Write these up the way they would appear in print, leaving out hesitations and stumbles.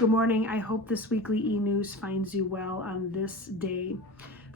Good morning. I hope this weekly ENews finds you well on this day.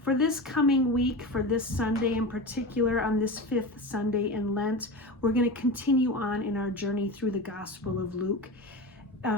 For this coming week, for this Sunday in particular, on this fifth Sunday in Lent, we're going to continue on in our journey through the Gospel of Luke.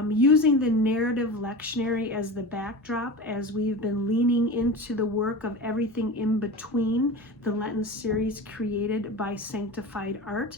Using the narrative lectionary as the backdrop, as we've been leaning into the work of everything in between, the Lenten series created by Sanctified Art.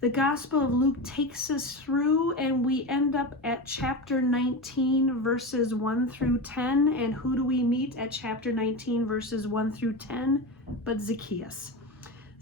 The Gospel of Luke takes us through, and we end up at chapter 19, verses 1 through 10. And who do we meet at chapter 19, verses 1 through 10? But Zacchaeus.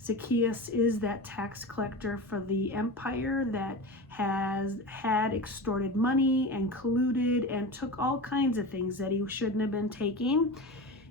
Zacchaeus is that tax collector for the empire that had extorted money and colluded and took all kinds of things that he shouldn't have been taking.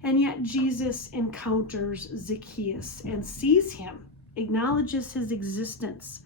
And yet Jesus encounters Zacchaeus and sees him, acknowledges his existence,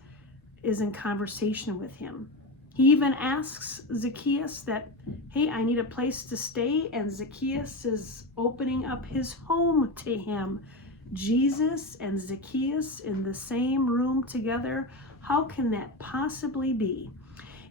is in conversation with him. He even asks Zacchaeus that, hey, I need a place to stay, and Zacchaeus is opening up his home to him. Jesus and Zacchaeus in the same room together. How can that possibly be?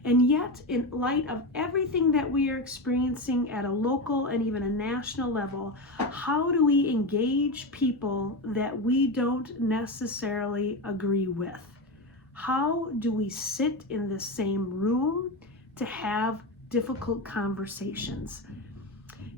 And yet, in light of everything that we are experiencing at a local and even a national level, how do we engage people that we don't necessarily agree with? How do we sit in the same room to have difficult conversations?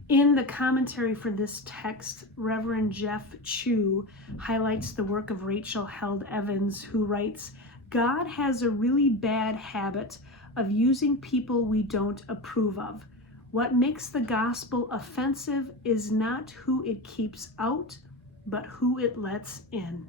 In the commentary for this text, Reverend Jeff Chu highlights the work of Rachel Held Evans, who writes, God has a really bad habit of using people we don't approve of. What makes the gospel offensive is not who it keeps out, but who it lets in.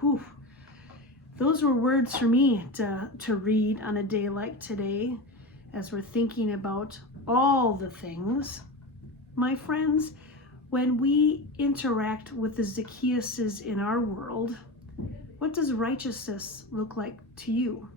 Whew. Those were words for me to read on a day like today, as we're thinking about all the things. My friends, when we interact with the Zacchaeuses in our world, what does righteousness look like to you?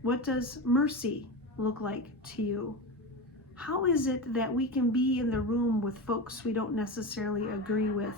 What does mercy look like to you? How is it that we can be in the room with folks we don't necessarily agree with,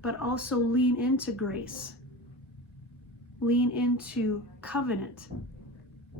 but also lean into grace, lean into covenant,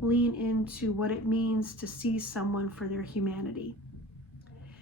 lean into what it means to see someone for their humanity?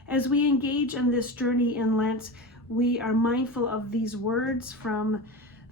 As we engage in this journey in Lent, we are mindful of these words from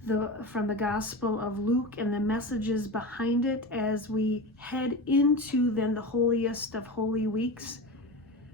the Gospel of Luke and the messages behind it as we head into then the holiest of Holy Weeks.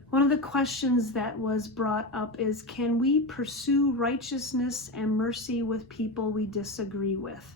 One of the questions that was brought up is, can we pursue righteousness and mercy with people we disagree with?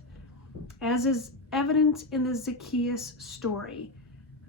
As is evident in the Zacchaeus story,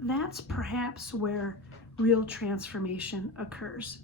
that's perhaps where real transformation occurs.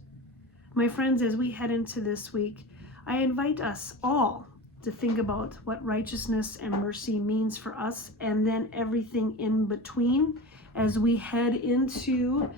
My friends, as we head into this week, I invite us all to think about what righteousness and mercy means for us, and then everything in between as we head into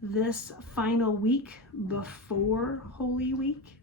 this final week before Holy Week.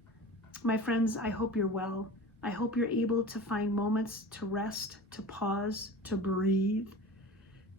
My friends, I hope you're well. I hope you're able to find moments to rest, to pause, to breathe,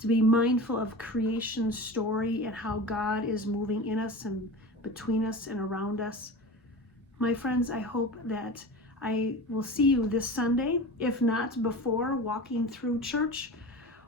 to be mindful of creation's story and how God is moving in us and between us and around us. My friends, I hope that I will see you this Sunday, if not before, walking through church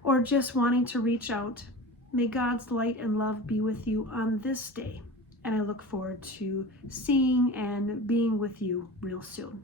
or just wanting to reach out. May God's light and love be with you on this day, and I look forward to seeing and being with you real soon.